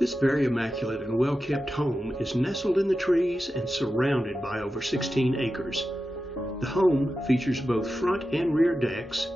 This very immaculate and well-kept home is nestled in the trees and surrounded by over 16 acres. The home features both front and rear decks,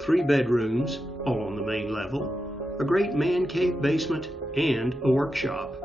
3 bedrooms, all on the main level, a great man cave basement, and a workshop.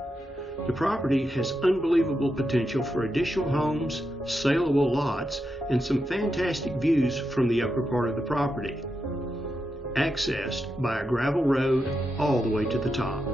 The property has unbelievable potential for additional homes, saleable lots, and some fantastic views from the upper part of the property, accessed by a gravel road all the way to the top.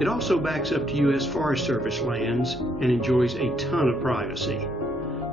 It also backs up to U.S. Forest Service lands and enjoys a ton of privacy.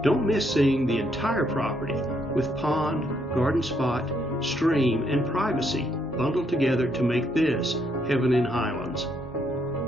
Don't miss seeing the entire property with pond, garden spot, stream, and privacy bundled together to make this heaven in Highlands,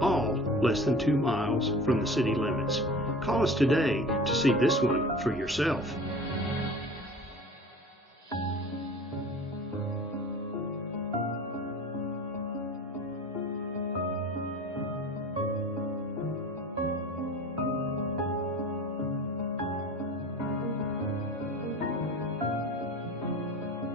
all less than 2 miles from the city limits. Call us today to see this one for yourself.